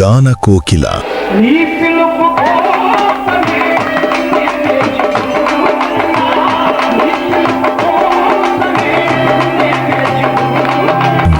గాన కోకిల.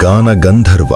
గాన గంధర్వ.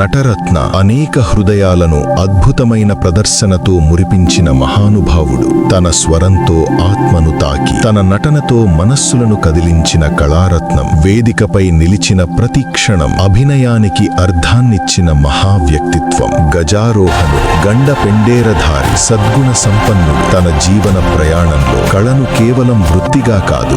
నటరత్న. అనేక హృదయాలను అద్భుతమైన ప్రదర్శనతో మురిపించిన మహానుభావుడు. తన స్వరంతో ఆత్మను తాకి తన నటనతో మనస్సులను కదిలించిన కళారత్నం. వేదికపై నిలిచిన ప్రతి క్షణం అభినయానికి అర్థాన్నిచ్చిన మహావ్యక్తిత్వం. గజారోహణుడు, గండ పెండేరధారి, సద్గుణ సంపన్నుడు. తన జీవన ప్రయాణంలో కళను కేవలం వృత్తిగా కాదు,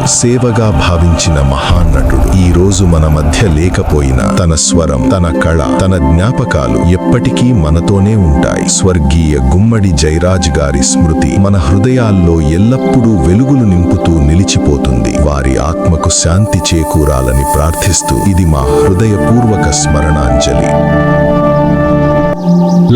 సేవగా భావించిన మహానటుడు. ఈ రోజు మన మధ్య లేకపోయినా తన స్వరం, తన కళ, తన జ్ఞాపకాలు ఎప్పటికీ మనతోనే ఉంటాయి. స్వర్గీయ గుమ్మడి జయరాజ్ గారి స్మృతి మన హృదయాల్లో ఎల్లప్పుడూ వెలుగులు నింపుతూ నిలిచిపోతుంది. వారి ఆత్మకు శాంతి చేకూరాలని ప్రార్థిస్తూ ఇది మా హృదయపూర్వక స్మరణాంజలి.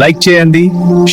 లైక్ చేయండి,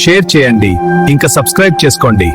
షేర్ చేయండి, ఇంకా సబ్స్క్రైబ్ చేసుకోండి.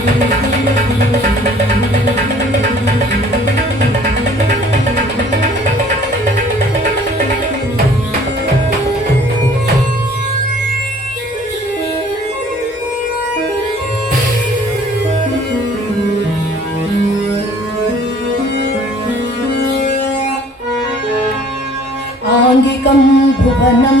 ఆంగికం భువనం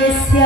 యస్య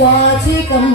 వాచికం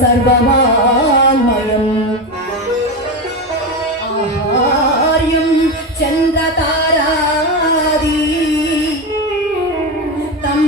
సర్వవాన్మయం ఆహార్యం చంద్రతారాది తం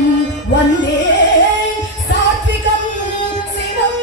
వందే సాత్వికం శివం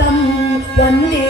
తం వందే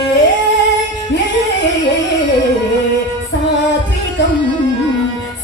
సాత్వికం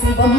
శివం.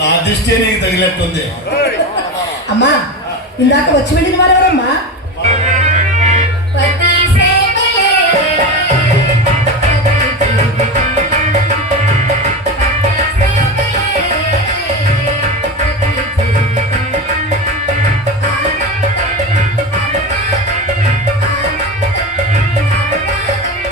నా దిష్టి నీకు తగినట్టుంది. అమ్మా ఇందాక వచ్చి వెళ్ళిన వారు ఎవరమ్మా?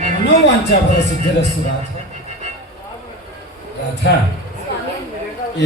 మనోవాంఛాఫల సిద్ధిరస్తు రాధ. రాధ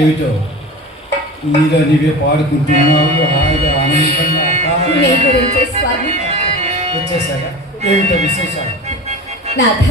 ఏమిటో నీలో నీవే పాడుకుంటున్నావు, హాయిగా ఆనందంగా మీ గురించే స్వామి. వచ్చేసాగా. ఏమిటో విశేషాలు? నాథ,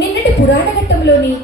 నిన్నటి పురాణ ఘట్టంలోని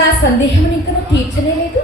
నా సందేహం ఇంకా తీర్చనే లేదు.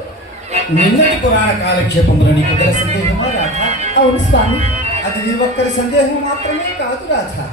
నిన్నటి పురాణ కాలక్షేపంలో నీకు గల సందేహమా? అవును స్వామి. అది నీ ఒక్కరి సందేహం మాత్రమే కాదు రాధా.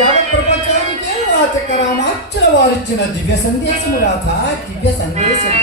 యావత్ ప్రపంచానికే వాచకరామాచల వారిచ్చిన దివ్య సందేశము రాధా, దివ్య సందేశం.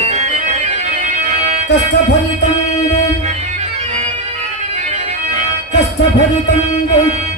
కష్టభరితం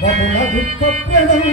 బహుళ దుఃఖప్రదం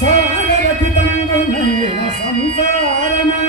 సాగరహితం నయన సంసారమా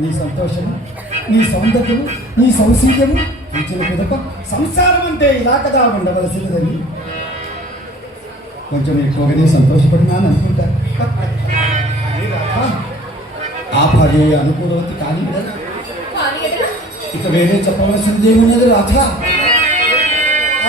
నీ సంతోషము, నీ సౌందర్యము, నీ సౌశీల్యము చూచిన పిదప సంసారం అంటే ఇలా కదా ఉండవలసినదని కొంచెం ఎక్కువగానే సంతోషపడినాను అనుకుంటా. ఆ భార్య అనుకూలవతి కానీ ఇక వేరే చెప్పవలసింది ఏమున్నది రాధ.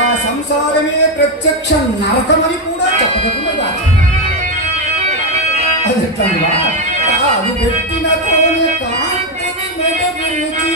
ఆ సంసారమే ప్రత్యక్ష నరకమని కూడా చెప్పకుండా రాధ. అది ఎట్లా కాదు పెట్టినతోనే కాంతిని మెడబిరిచి,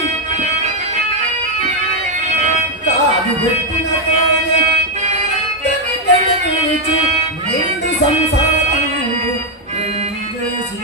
కాదు పెట్టినతోనే కాంతిని మెడబిరిచి నిండు సంసారము ఎంజేసి.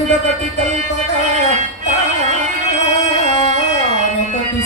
దాసుడొకటి కల్పగా తానొకటి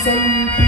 సొంపు.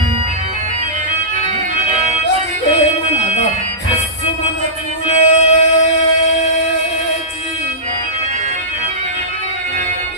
అది ఏమనగా కస్సుమన చూరేచి.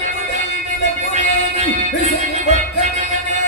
ఇప్పుడెందుల పురేగి విసిరి ఒక్కటినే.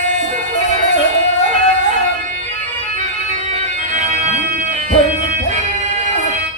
పైన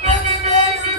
పదివేలు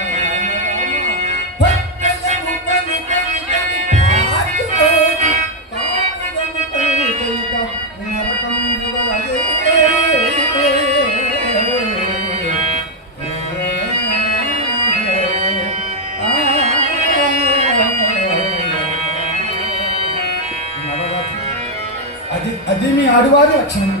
అది మీ ఆడువారి లక్షణం.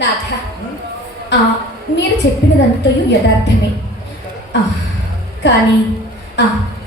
నాథ, మీరు చెప్పినదంతయు యథార్థమే. కానీ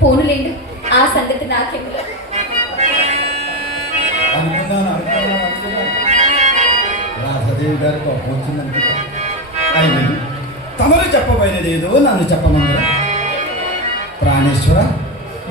పోనులేండి, ఆ సంగతి నాకేమి. అనుకున్నాను. రాధాదేవి గారికి కోపం వచ్చిందనుకుంటా. ఆయన తమరు చెప్పబోయినదేదో నన్ను చెప్పమన్నారు. ప్రాణేశ్వర,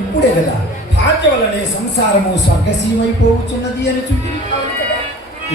ఇప్పుడే కదా భాగ్య వలనే సంసారము స్వర్గసీమైపోవచ్చున్నది అని చుట్టి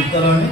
ఇంతలోనే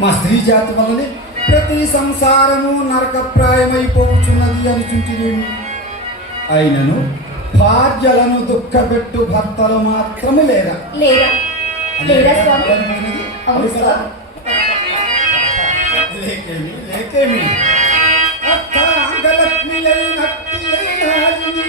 మా స్త్రీ జాతి వల్లనే ప్రతి సంసారము నరకప్రాయమైపోవచ్చున్నది అని చుంటినేమి. అయినను భార్యలను దుఃఖపెట్టు భర్తలు మాత్రము లేరా లేరా లేరా స్వామి? అవును స్వామి. లేకేమి లేకేమి అర్థాంగలక్ష్మి అయినట్టి అయినాలిని.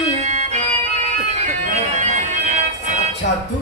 సాక్షాత్తు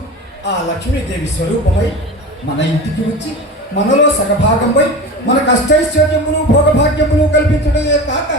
ఆ లక్ష్మీదేవి స్వరూపమై మన ఇంటికి వచ్చి మనలో సగభాగంపై మన కష్టైశ్వర్యములు భోగభాగ్యములు కల్పించడమే కాక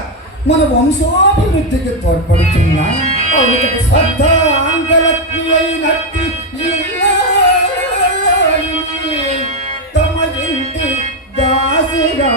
మన వంశోభివృద్ధికి తోడ్పడుతున్న అర్థాంగలక్ష్మి అయినట్టి తమ ఇంటి దాసిగా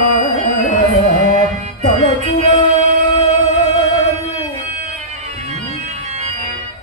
తలచువారు.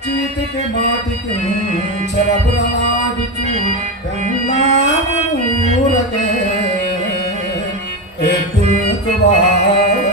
చీటికి మాటికి చరపులనాడుచు కన్నామూలకే ఎప్పువారు.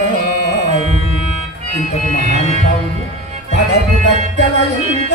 ఇంతటి మహానుభావుడు పడపు కట్టెల ఎంత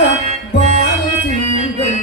బాలసింగై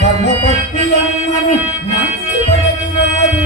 ధర్మపత్ని అమ్మను మంది పడటివారు.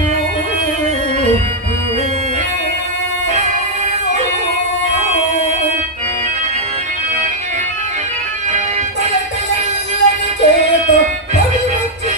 చేత పడి వచ్చి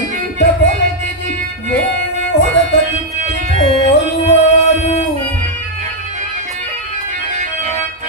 ఎంత పొలటిది ఓడక తిప్పిపోయువారు.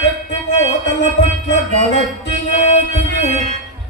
పెట్టుకోతల పట్ల గలట్టి యోతులు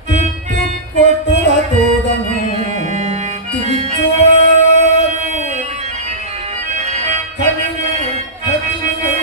తిట్టు కొట్టుల తోడను తీర్చువారు. కనులు కతిలు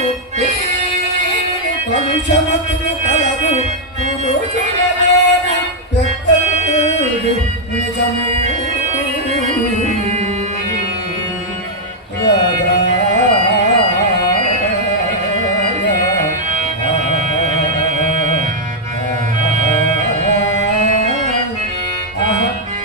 కలుషమతులు కలరు పురుషులలోను పెద్దలు నిజము.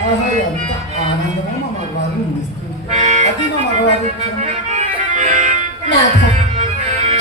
రాధా ఎంత ఆనందమో మా మగవారిని ఉండిస్తుంది. అది మా మగవారి నాథ,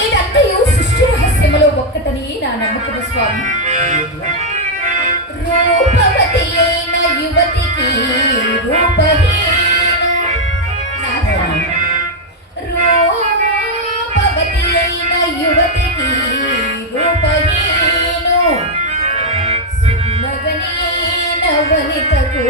ఇదంతయు సృష్టి రహస్యములో ఒక్కటని నా నమ్మకము స్వామి. రూపవతి అయిన యువతికి రూపహీన. నాథ, రూపవతి అయిన యువతికి రూపహీను. సున్నగని వనితకు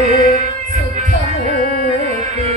సుఖమూకు.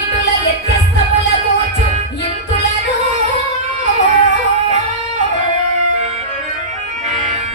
ఇటుల వ్యత్యస్తముల కూర్చు ఇంతులను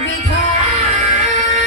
విధానమున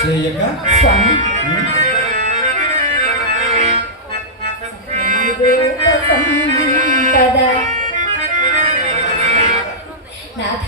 చేయక స్వామి రూప సంపద నాథ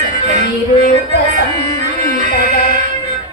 సత్యని రూప సంపద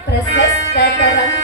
ప్రశస్తకరం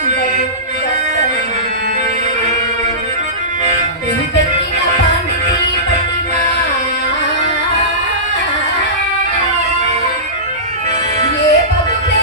పెంపెట్టిన పాండితీ పట్టిమా ఏ పదుకే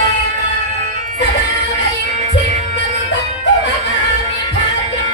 సదా దయించిన్నను తక్కువగాని భాగ్యం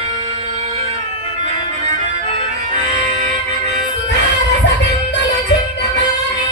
సుధారస బిందుల చిత్తమాని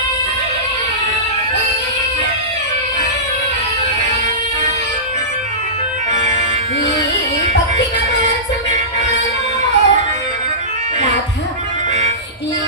ఈ పక్కిన మనసు మిమ్మలను నాథ ఈ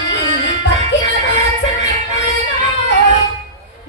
పక్కిన మనసు మిమ్మలను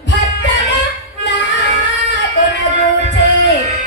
భర్తగా నా కొనగూర్చే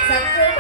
సత్కృప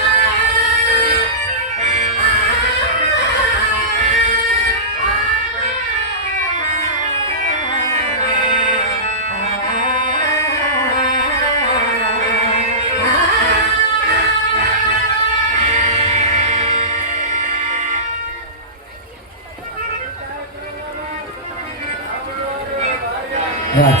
రాధ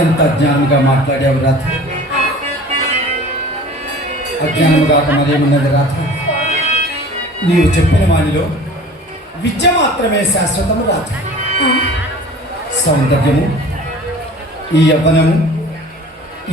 ఎంత అజ్ఞానంగా మాట్లాడావు రాధ. అజ్ఞానము కాక మరేమున్నది రాధ. నీవు చెప్పిన వానిలో విద్య మాత్రమే శాశ్వతము రాధ. సౌందర్యము, ఈ యవ్వనము,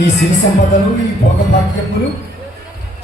ఈ సిరి సంపదలు, ఈ భోగభాగ్యములు,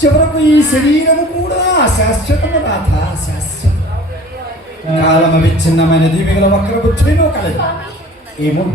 చివరకు ఈ శరీరము కూడా శాశ్వతము రాధ. శాశ్వతం. కాలమ విచ్ఛిన్నమైనది, మిగల వక్ర బుద్ధిలో కలదు. ఏమో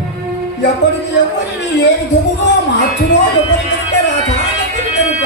ఎప్పటికి ఎవరిని ఏ విధముగా మార్చునో ఎవరికంటే రాధ ఎవరి కనుక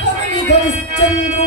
కరుణి గరిశ్చంద్రు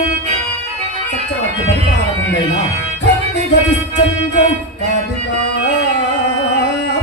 సత్యవాక్య పరిపాలకుండైనా కరుణి గరిశ్చంద్రు కాటికా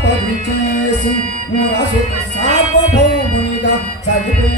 పరిచేసి మురసుత సార్వభౌమునిగా చదివే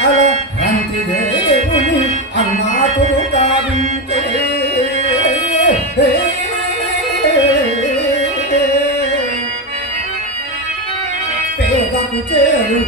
అలా రంతి దేవుని అన్నాతుడు కావింటే పేదకు చేరు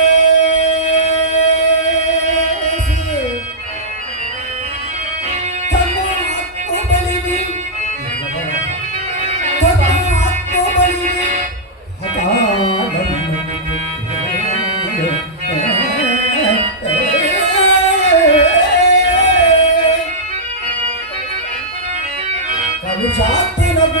కలుషాత్మనకు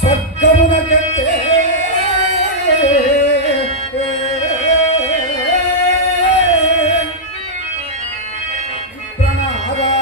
స్వర్గమునకంటే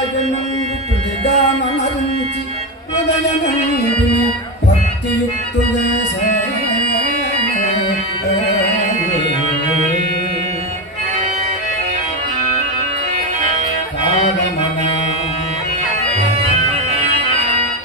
ప్రణారాయణుడిగా నరించి ఉదయనందిని భక్తియుక్తు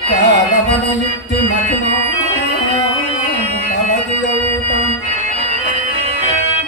కాలమనయుక్తి మహిమా కలదియవుతాం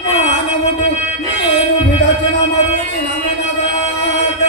మానవుడు నేను విడచిన మరుచి నమునగాక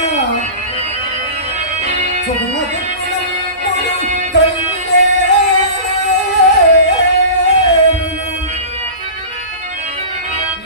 శుభమగుణములు కలిగిలేను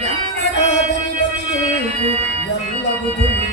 ఎన్నగాదని బదిలించు ఎల్ల బుధులు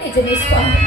నిజమే స్వామి.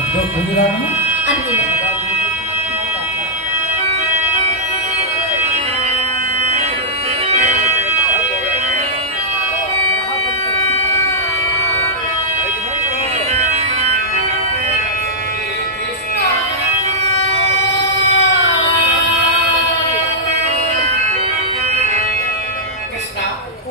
అదో కుదిరామా అన్ని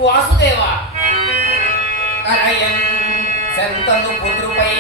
వాసుదేవ ఎంతను పుత్రుపై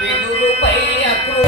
విదురుపై అక్రూ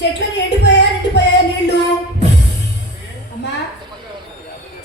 చెట్లను ఎండిపోయా నీళ్లు. అమ్మా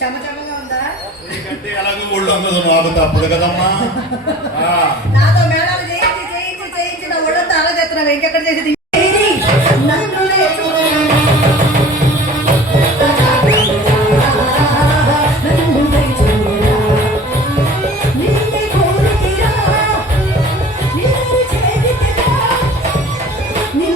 చెమగా ఉందా? ఎందుకంటే ఎలాగో ఒళ్ళు అందదు నాకు తప్పదు కదమ్మా. నాతో మేళాలు చేయించి నా ఒళ్ళంతా అలా చేస్తున్నావు. ఇంకెక్కడ చేసేది? నన్ను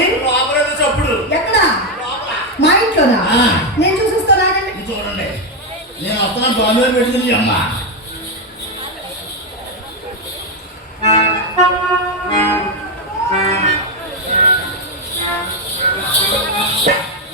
ఏంటి లోపలేదు చప్పుడు ఎక్కడ లోపల. మా ఇంట్లోనా ఆ. నేను చూసిస్తాను ఆగండి. ఇది చూడండి నేను వస్తున్నా బాగా పెడుతుంది అమ్మ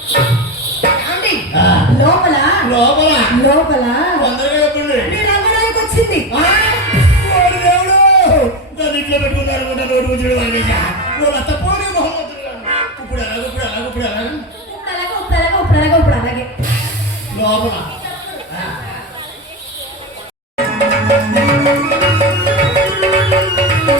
ఏమండి? ఆ. లోపల లోపల లోపల తొందరగా చెప్పండి మీరు అమ్మడానికి వచ్చింది ఓరి దేవుడు దాన్ని ఇంట్లో పెట్టుకున్నారు నోటి వచ్చి నువ్వు అంత పోనీ మొహమ్మద్ ఇప్పుడు ఎలాగో ఇప్పుడు ఎలాగో ఇప్పుడు ఎలాగో ఇప్పుడు అలాగే లోపల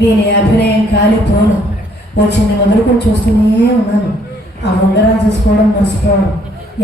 వీని అభినయం కాలిపోను వచ్చింది మొదలుకొని చూస్తూనే ఉన్నాను. ఆ ఉంగరాలు చూసుకోవడం మర్చిపోవడం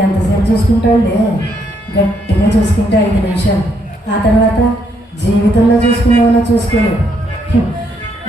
ఎంతసేపు చూసుకుంటాడులే. గట్టిగా చూసుకుంటే 5 నిమిషాలు, ఆ తర్వాత జీవితంలో చూసుకున్నామన్నా చూసుకోలేదు.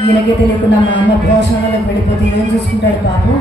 ఈయనకే తెలియకుండా మా అమ్మ పోషణలకు వెళ్ళిపోతే ఏం చూసుకుంటాడు పాపం.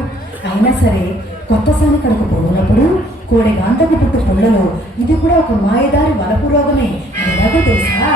అయినా సరే కొత్త సాని కడుపు పోయినప్పుడు కోడి గాంతకు పుట్టు పుల్లలో ఇది కూడా ఒక మాయదారి వలపు రోగమే. ఎలాగో తెలుసా?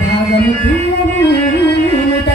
రాగము తీయముట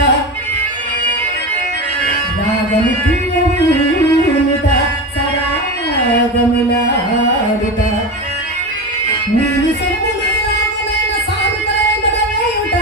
రాగము తీయముట సరాగములాడుట నీలి సొమ్ములాగునైన సానుకరమదవేయుట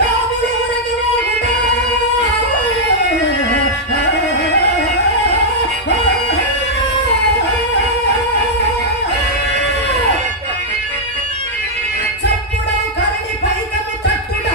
దాములూరకి మోగుట చప్పుడం కరణి పైకము తట్టుట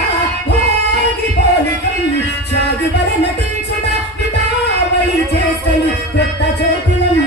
భోగి పోలికం చాగి బలి నటించుట విటావళి చేస్తలు కొత్త చోటులం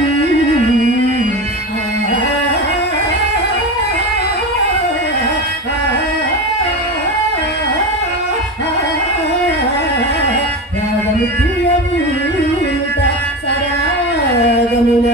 రాగము తీయముట సరాగములాడుట.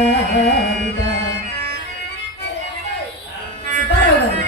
సుబ్బారావు గారు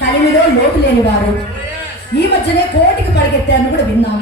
కలిమిలో లోటు లేనివారు. ఈ మధ్యనే కోటికి పరిగెత్తారని కూడా విన్నాం.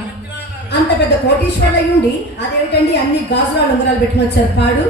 అంత పెద్ద కోటీశ్వరులు అయ్యుండి అదేమిటండి అన్ని గాజురాలు ఉంగరాలు పెట్టుకుని వచ్చారు పాడు.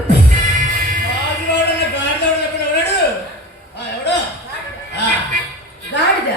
గాడిద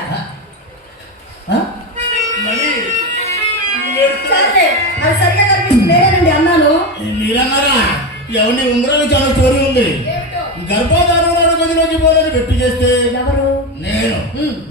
సరే, అది సరిగా కనిపిస్తుంది నేనండి అన్నాను. మీరన్నారా ఎవరిని ఉంగరాలు చాలా స్టోరీ ఉంది. గర్భధారణ గదిలోకి పోలని పెట్టి చేస్తే ఎవరు? నేను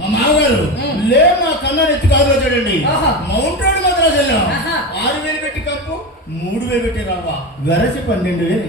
మా మామగారు లే మా కన్నా ఎత్తి కాదు వచ్చాడండి. ఆహా. మౌంట్ రోడ్ మద్రాసు వెళ్ళాం. ఆహా. 6,000 పెట్టి కప్పు 3,000 పెట్టి రవ్వ వెరసి 12,000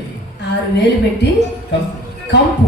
6,000 పెట్టి కప్పు కంపు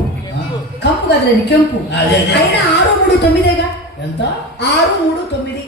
కంపు కదలండి కెంపు. అదే, అదే. అయినా 6,3,9గా ఎంత 6,3,9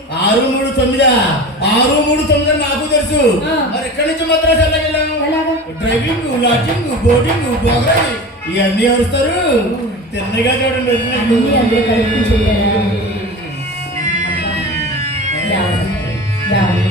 6,3,9 నాకు తెలుసు. ఆ. మరి ఎక్కడి నుంచి మద్రాసు వెళ్ళాము? ఎలాగా? డ్రైవింగ్ లాడ్జింగ్ బోటింగ్ బోగరాయి ఇవన్నీ వస్తారు. తిన్నగా చూడండి అన్నీ అందరూ కలిపి చేయాలా? యావది.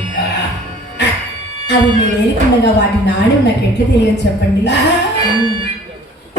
అవి మీరు ఏరుకుండగా వాటి నాణ్యం నాకు ఎట్లా తెలియదు చెప్పండి.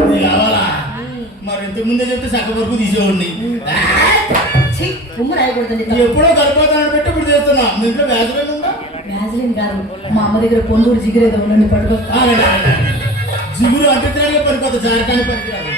ఇది కావాలా? మరి ఇంతకు ముందే చెప్తే సగ వరకు తీసేవాడిని. ఉమ్ము రాయకూడదండి. ఎప్పుడో గర్భధారణ పెట్టి ఇప్పుడు చేస్తున్నా. మీ ఇంట్లో వ్యాధులు ఉందా? వ్యాజిలిన్ కాదు, మా అమ్మ దగ్గర పొందూరు జిగురేదో ఉండండి పడుకొస్తా. జిగురు అంటే తిరగే పడిపోతుంది. జారకాన్ని పనికిరాదు.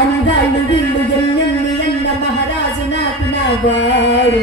అనగాళ్ళు వీళ్ళు ఎన్నెన్ని అన్న మహారాజు నాకు నా వాడు.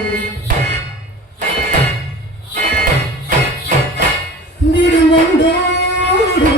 విడుమందోడు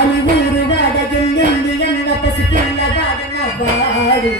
అని ఊరు వాడ ఎన్నెన్ని అన్న పసిపిల్ల వాడ నా వాడు.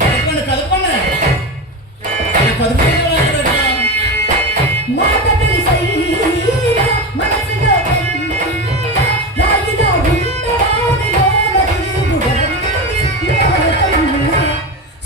కలపండి కలుపుకొని మాట తెలిసైనా మనసులో రాయిలో ఉన్నవాడిలో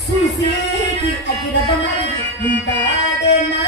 చూసేకి అగిరదమరి ఉంటాడే నా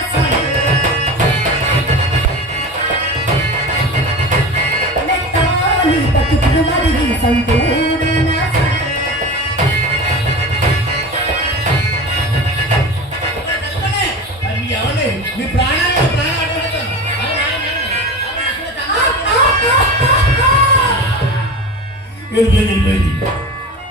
వెళ్ళిపోయింది వెళ్ళిపోయింది.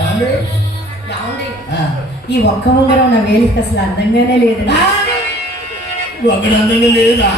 ఏమండి? ఏమండి? ఆ, ఈ ఒక్క ఉంగరం నా వేలికి అసలు అందంగానే లేదండి. ఒకటి అందంగా లేదా?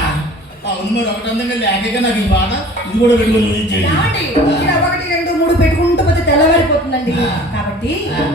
అవును మరి ఒకటి అందంగా లేకగా నాకు ఈ బాధ. ఇది కూడా పెట్టుకుని ఊహించేయండి. ఏమండి? ఇలా 1, 2, 3 పెట్టుకుంటూ పోతే తెల్లవారిపోతుందండి. కాబట్టి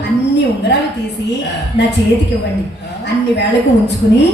అన్ని ఉంగరాలు తీసి నా చేతికి ఇవ్వండి. అన్ని వేళకు ఉంచుకుని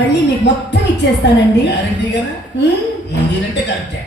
మళ్ళీ మీకు మొత్తం ఇచ్చేస్తానండి. గ్యారంటీగానా? ఉమ్. నేనంటే కరెక్టే.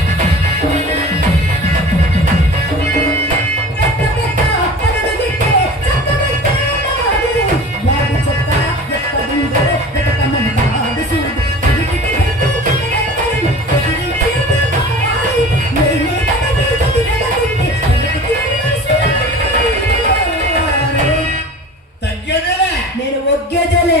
తగ్గేదేలే. నేను ఒగ్గేజలే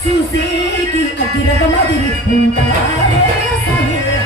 సుసీకి అతిరగమదిరి ఉంటారే సహిరే.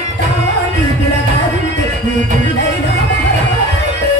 ఇట్టాంటి పిలగాడుంటే నీ పిల్లైనా మహారాణి.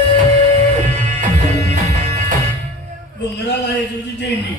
ఉంగరాలు ఆయే సూచించేయండి.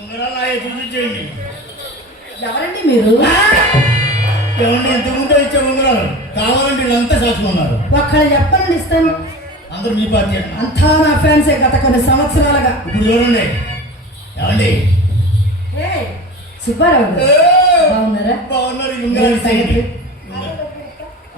ఉంగరాలు ఆయే సూచించేయండి. ఎవరండి మీరు? ఏమండి ఇంతకుముందే ఇచ్చే ఉంగరాలు కావాలంటే వీళ్ళంతా సాచుకున్నారు. ఒక్కడ చెప్పండి ఇస్తాను. అందరూ మీ పార్టీ అన్న. అంతా నా ఫ్రెండ్సే గత కొన్ని సంవత్సరాలుగా. ఇప్పుడు చూడండి. ఏమండి? ఏయ్, సుబ్బారావు గారు బాగున్నారా? బాగున్నారు. ఈ ఉంగరాలు ఇచ్చేయండి.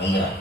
ఉంగరాలు.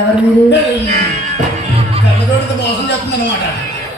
ఎవరు మీరు? కళ్ళతోటితో మోసం చేస్తుంది అనమాట.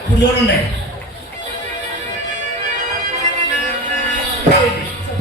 ఇప్పుడు చూడండి.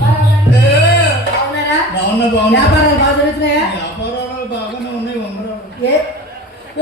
బాగున్నారా? బాగున్నా బాగున్నా. వ్యాపారాలు బాగా జరుగుతున్నాయా? వ్యాపారాలు బాగానే ఉన్నాయి. ఉంగరాలు ఏ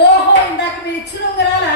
ఓహో, ఇందాక మీరు ఇచ్చిన ఉంగరాలా?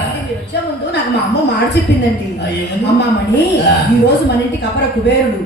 అంటే మీరు వచ్చే ముందు నాకు మా అమ్మ మాట చెప్పిందండి. ఏమని? అమ్మ మణి, ఈ రోజు మన ఇంటికి అపర కుబేరుడు.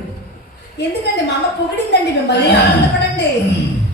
ఎందుకండి మా అమ్మ పొగిడిందండి మిమ్మల్ని. ఆనందపడండి.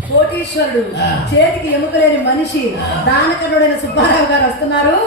కోటీశ్వరుడు, చేతికి ఎముకలేని మనిషి, దానకరుడైన సుబ్బారావు గారు వస్తున్నారు.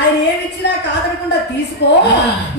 ఆయన ఏమిచ్చినా కాదనకుండా తీసుకో.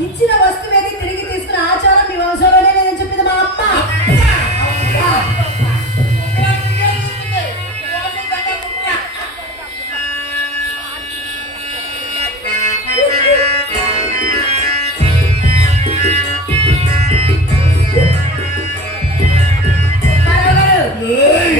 ఇచ్చిన వస్తువేది తిరిగి తీసుకునే ఆచారం మీ వంశంలోనే లేదని చెప్పింది మా అమ్మ.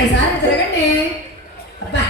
ఒకసారి తిరగండి. అబ్బా,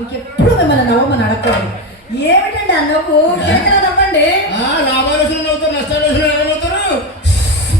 ఇంకెప్పుడు మిమ్మల్ని నవ్వమని అడగకూడదు. ఏమిటండి ఆ నవ్వు? ఎక్కడ నవ్వండి. లాభాలు వచ్చిన నవ్వుతారు, నష్టాలు వచ్చిన నవ్వుతారు.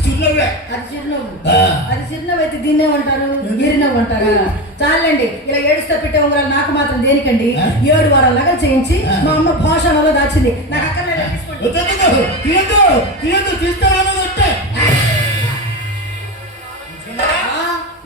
చిన్నవే. అది చిరునవ్వు. అది చిరునవ్వు అయితే దీన్నే అంటారు, గిరినవ్వు అంటారా? చాలండి, ఇలా ఏడుస్తా పెట్టే ఉంగరాలు నాకు మాత్రం దేనికండి? 7 వారాల నగలు చేయించి మా అమ్మ భోషణలో దాచింది. నాకు అక్కడ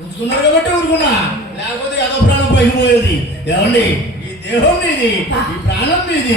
ఉంచుకున్నారు కాబట్టి ఊరుకున్నా. లేకపోతే ఏదో ప్రాణం పైకిపోయేది. ఏమండి? ఈ దేహం మీది, ఈ ప్రాణం మీది.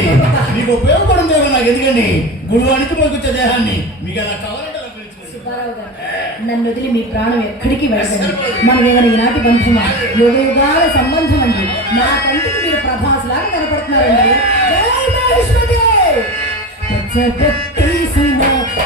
మీకు ఉపయోగపడింది ఏమో నాకు. ఎందుకండి గుడివానికి పలుకొచ్చే దేహాన్ని మీకు ఎలా కావాలంటే అలా పిలుచుకోండి. సుబ్బారావు గారు, నన్ను వదిలి మీ ప్రాణం ఎక్కడికి వెళ్ళండి. మనం ఏమైనా ఈనాటి బంధమా? యుగ యుగాల సంబంధం అండి. నా కంటికి మీరు ప్రభాస్లాగా కనపడుతున్నారండి. జై మహేశ్వరి! పచ్చబొట్టేసిన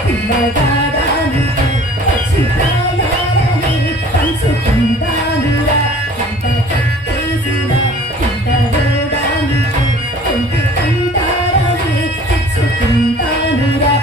పిల్లగాడానితో పచ్చి ప్రాయాలని పంచుకుంటానురా. పంట కట్టేసిన చింతరోడానితో కొంటి అంటారని తెచ్చుకుంటానురా.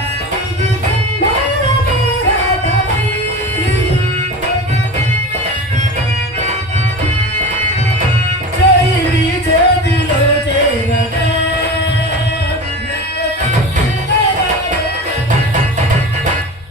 ఇది జన్మల పోరాటమై. చేయి చేతిలో చేరగా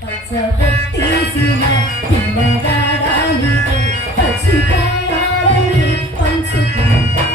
పచ్చబొట్టేసిన పిల్లగాడానితో పచ్చి ప్రాయాలని పంచుకుంటానురా.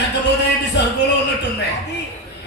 ఎంతపోతే ఏంటి సరుకులో ఉన్నట్టుంది.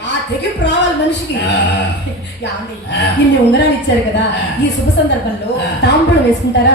ఆ తెగింపు రావాలి మనిషికి. యాండి, ఇన్ని ఉంగరాలు ఇచ్చారు కదా, ఈ శుభ సందర్భంలో తాంబూలం వేసుకుంటారా?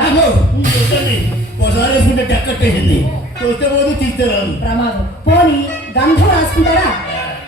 చూడండి, ఒకసారి వేసుకుంటే టక్కట్టేసింది. చూస్తే పోదు, తీస్తే రాదు. ప్రమాదం. పోనీ గంధం రాసుకుంటారా?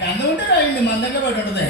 గంధం ఉంటే రాయండి, మందంగా పట్టుంటది.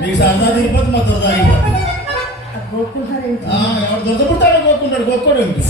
మీకు సరదా తీరిపోతే మా దురద అయిపోతుంది. గోకున్నారేంటి ఎవరు దొరకపుడతాడో గోక్కుంటాడు, గోక్కోడు ఏంటి?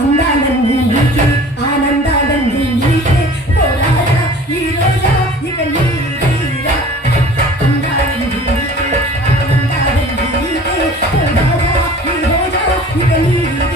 అందాలన్నీ నీకే ఆనందాలన్నీ నీకే ఓ రాజా ఈ రోజా ఇక నీరా అందాలన్నీ నీకే ఆనందాలన్నీ నీకే ఓ రాజా ఈ రోజా ఇక నీరా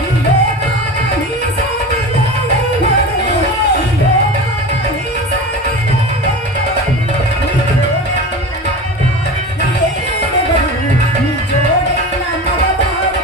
ఈ లోకాన నీ సాటి లేడెవరు ఈ లోకాన నీ సాటి లేడెవరు నీ జోడైన మగవాడు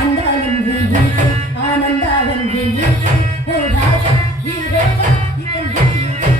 అందాలన్నీ నీకే ఆనందాలన్నీ నీకే ఓ రాజా ఈ రోజా ఇక నీరా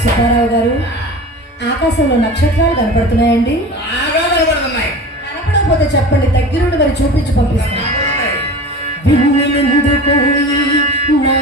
సుబ్బారావు గారు ఆకాశంలో నక్షత్రాలు కనపడుతున్నాయండి. బాగా కనబడుతున్నాయి. కనపడకపోతే చెప్పండి, దగ్గరుండి మరి చూపించి పంపిస్తాను. విన్నెందుకు నా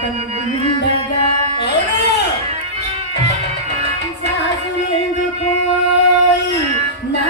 కండగా సాసులెందుకు నా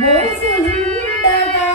మోసులుండగా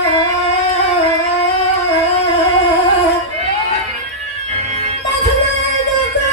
మధులెందుకు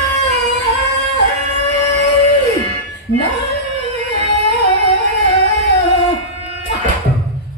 నా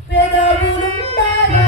పెదవులుండగా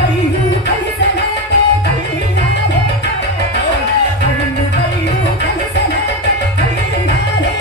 కళ్ళు కలిసనంటే కళ్ళాలే కళ్ళు కలిసనంటే కళ్ళాలే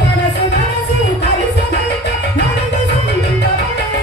మనసు మనసు కలిసనంటే మనసు సుందరమవుతాయి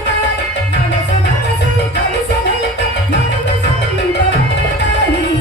మనసు మనసు కలిసనంటే మనసు సుందరమవుతాయి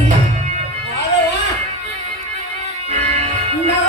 నా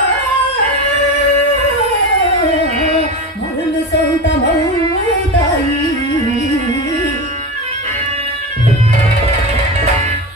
మరులు సొంతమవుతాయి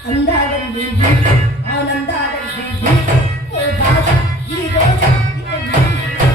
అందాలన్నీ నీకే ఆనందాలన్నీ నీకే ఓ రాజా ఈ రోజా ఇక నీరా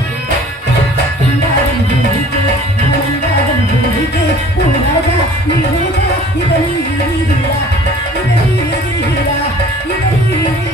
అందాలన్నీ నీకే ఆనందాలన్నీ నీకే ఓ రాజా ఈ రోజా ఇక నీరా ఇక నీరా ఇక నీరా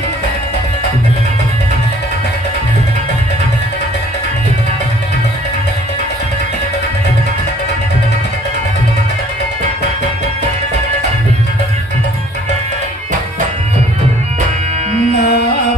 నా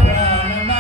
ప్రాణమా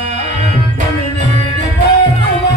నిన్ను వీడిపోకుమా.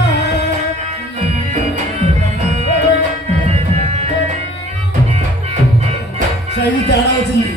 శైలి తేడా వచ్చింది.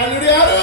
అల్లుడు గారు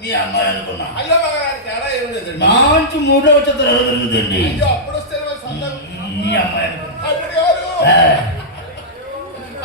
మీ అమ్మాయి అనుకున్నా అయ్యో మగగారి తేడా ఏం లేదండి. మంచి మూడో వచ్చే జరుగుతుందండి. అయ్యో అప్పుడు వస్తే సందర్భం. మీ అమ్మాయి అనుకున్నా అల్లుడు గారు ఆ,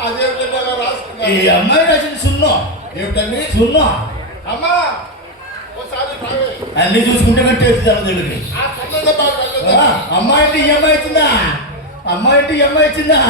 అదే విధంగా ఈ రాసుకున్నారు. అమ్మాయి రాసింది సున్నా ఏమిటండి సున్నా అమ్మా ఒకసారి రావే. అన్ని చూసుకుంటే కట్టేసి దగ్గరికి ఆ సంబంధం బాగా వెళ్ళొద్దా? అమ్మాయి అంటే ఈ అమ్మాయి ఇచ్చిందా అమ్మాయి అంటే ఈ అమ్మాయి ఇచ్చిందా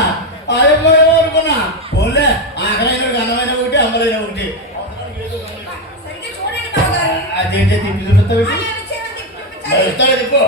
ఆ అమ్మాయి అనుకున్నా పోలే ఆఖరైన అన్నమైన ఒకటి అమ్మలైన ఒకటి సరిగ్గా చూడండి బావగారు. అదేంటే తిప్పి చూపిస్తావు ఆయన విషయం తిప్పించాలి. తిప్పు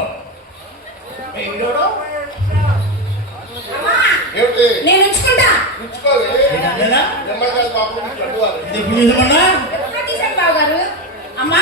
అమ్మా, ఏమిటి నేను ఉంచుకుంటా. ఉంచుకోవే. ఏంటంటేనా? నిమ్మకాయ బాబు నుంచి అడ్డువారు. ఇది ఎప్పుడు చూసామన్నా ఎప్పుడో తీశాను బావగారు. అమ్మా,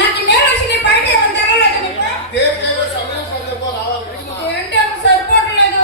నాకు నేను వచ్చి నీ బయట ఏమైనా తెలవలేదు నీకు? దేనికైనా సమయం సందర్భం రావాలి. ఏంటి అప్పుడు సరిపోవట్లేదు.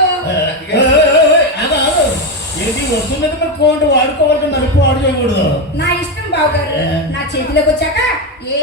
ఏంటి వస్తున్నది మరి ఫోన్ వాడుకోవాలి నలుపు వాడు పొరపాటు చేయకూడదు. నా ఇష్టం బావగారు. నా చేతిలోకి వచ్చాక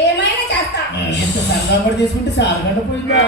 ఏమైనా చేస్తా. ఎంత సంగాపడి తీసుకుంటే సారగంట పోయిందా?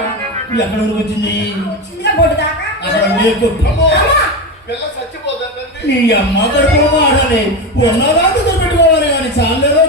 ఎక్కడ వరకు వచ్చింది? వచ్చిందిగా బొడ్డు దాకా. అక్కడ లేదు. అమ్మో, అమ్మా! పిల్ల చచ్చిపోతుందండి. నీ అమ్మ కడుపు ఆడాలి, ఉన్నదా పెట్టుకోవాలి కానీ చాలేదో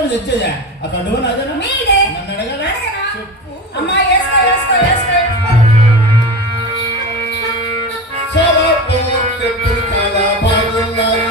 అని తెచ్చేదా? ఆ కడుపు నాదేనా? మీదే. నన్ను అడగాల? అడగనా? అమ్మా వేసుకో వేసుకో వేసుకో వేసుకో. సోలాపు చెప్పులు చాలా బాగున్నారు.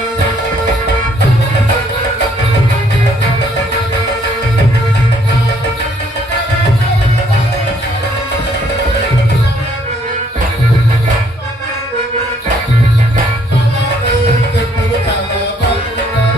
చెప్పులు చాలా బాగున్నారు.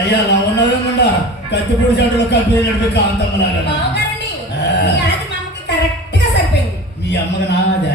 అయ్యా అలా ఉన్నావేమన్నా కత్తిపూడి చెట్టులో కంపెనీ నడిపి కాంతమ్మలాగా. బావగారండి, మీ ఆది మా అమ్మకి కరెక్ట్ గా సరిపోయింది. మీ అమ్మకి నాదే,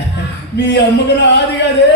మీ అమ్మకి నాది అదే.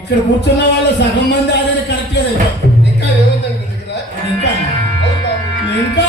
ఇక్కడ కూర్చున్న వాళ్ళు సగం మంది అదే కరెక్ట్ గా అయిపోతుంది. ఇంకా ఏముందండి మీ దగ్గర? ఇంకా అవును బాబు. ఇంకా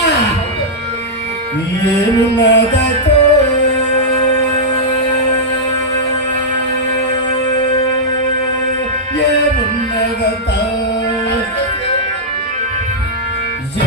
ఏమున్నదో ఏమున్నదో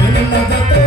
ఏమున్నదో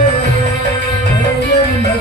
ఏమున్నదో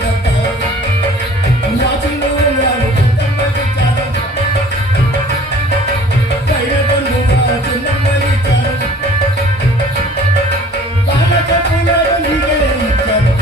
వాచిలో వారు పెద్దమ్మకి చాలు, పైన బంధువు చిన్నమ్మకి చాలు, కాళ్ళ చెప్పులను నీకే ఇచ్చారు.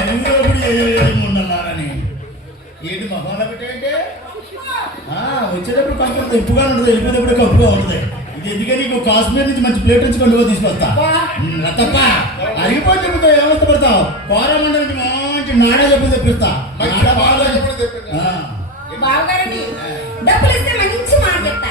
ఏమున్నదో ఏమున్నదో ఏంటి మొహంలో పెట్టాయంటే వచ్చేటప్పుడు కంపెనీ ఉప్పుగా ఉంటుంది, వెళ్ళిపోయేటప్పుడు కప్పుగా ఉంటుంది. ఇది ఎందుకే నీకు కాశ్మీర్ నుంచి మంచి ప్లేట్ నుంచి కొండుగా తీసుకొస్తా. తప్ప అరిగిపోయి చెప్పుతో ఏమస్త పడతావు. కోరమండ నుంచి మంచి నాడా చెప్పి తెప్పిస్తా. మంచి బాగా ఎప్పుడు చెప్పింది? బావగారండి, డబ్బులు ఇస్తే మంచి మాట చెప్తా.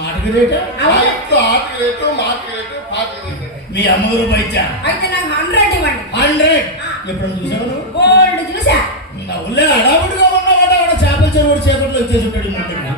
మాటకి రేటు ఆ ఇంట్లో ఆటకి రేటు, మాటకి రేటు, పాటకి రేటు. మీ అమ్మ రూపాయి ఇచ్చా అయితే నాకు 100 ఇవ్వండి. 100. ఎప్పుడు చూసావు నువ్వు? గోల్డ్ చూసా. నా ఊళ్ళో అడావుడిగా ఉన్నవాడు ఆవిడ చేపల చెరువుడు చేపట్లో వచ్చేసి ఉంటాడు ముందుగా.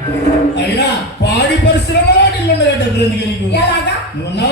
అయినా పాడి పరిశ్రమ వాటిల్లో ఉండదు డబ్బులు ఎందుకు నీకు? ఎలాగా? నువ్వున్నా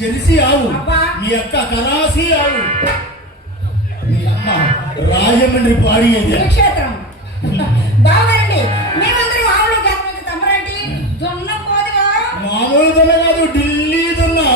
జెర్సీ ఆవు, అబ్బా. మీ అక్క కరాసి ఆవు, మీ అమ్మ రాజమండ్రి పాడి అయితే క్షేత్రం. బావగారండి, మేమందరం ఆవులు గర్భవతి తమ్మరండి. దున్న పోదుగా. మామూలు దున్న కాదు, ఢిల్లీ దున్నా.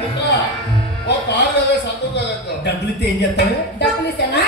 చిత్ర, ఓ కాళ్ళు అదే సర్దుకోలేదు. డబ్బులు ఇస్తే ఏం చేస్తావు? డబ్బులు ఇస్తానా?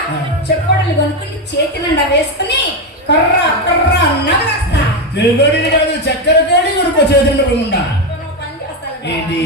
చెప్పుకోడలు కొనుక్కుని చేతి నిండా వేసుకుని కర్ర కర్ర నవ్వేస్తా. తెలుగుడిని కాదు, చక్కెర కాడి కొడుకో చేతిలో ఉండా. పని చేస్తాను. ఏంటి?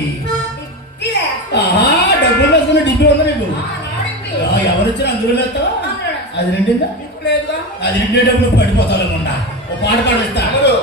డిగ్రీలే. ఆహా, డబ్బులు వేసుకున్న డిగ్రీ ఉందా నీకు? నాడింది. ఎవరు వచ్చినా అందులో వేస్తావా? అందులో. అది రెండిందా? లేదుగా. అది రెండేటప్పుడు పడిపోతాలేమన్నా. ఓ పాట పాడిస్తా. తమ్ముడు,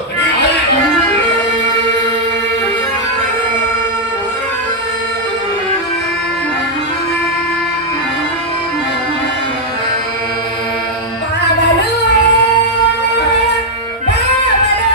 బావలు బావలు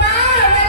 బావలు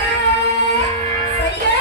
సయ్యా.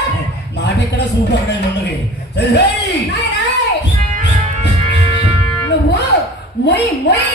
మాట ఇక్కడ సూపర్ అక్కడ ఉన్నది. నాయ్ నాయ్. నువ్వు మొయ్ మొయ్.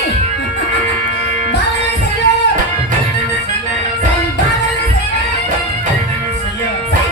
బావలు సయ్యా. సై బావలు సయ్యా. సై.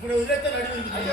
ఇప్పుడు వదిలేస్తే నడి విరుగుతుంది.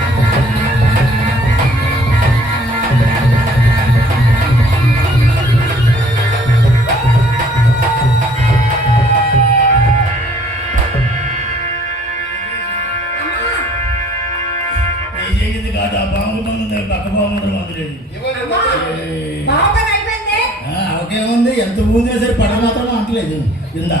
ఇందా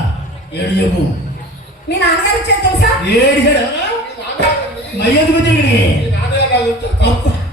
ఏడు చెప్పు. మీ నాన్నగారు వచ్చారు తెలుసా? ఏడిసాడు మయ్యెందుకు వచ్చి ఇక్కడికి?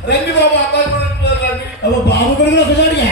రండి బాబు అబ్బాయి కూడా ఇస్తున్నారు, రండి. అబ్బా బాబు కొడుకులు ఒకసారిగా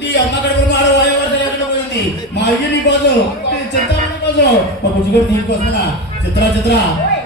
నీ అమ్మ కడుపులు మాట వాయవలస లేకుండా పోయింది. మా అయ్య నీ కోసం, నీ చిత్తాన్ని కోసం, మా బుజ్జిగడు దీనికోసమేనా? చిత్ర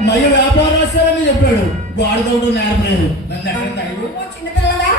మా అయ్య వ్యాపారస్తారని చెప్పాడు. గోడతో నేర్పలేదు. నన్ను ఎక్కడ తాగి నువ్వు చిన్నపిల్లగా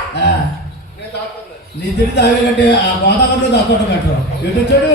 నేను తాగుతాను. నీ తిరిగి తాగే కంటే ఆ గోదావరిలో దాక్కోవటం బెటర్. ఎటు వచ్చాడు?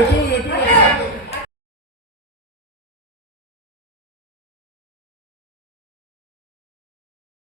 ఎటు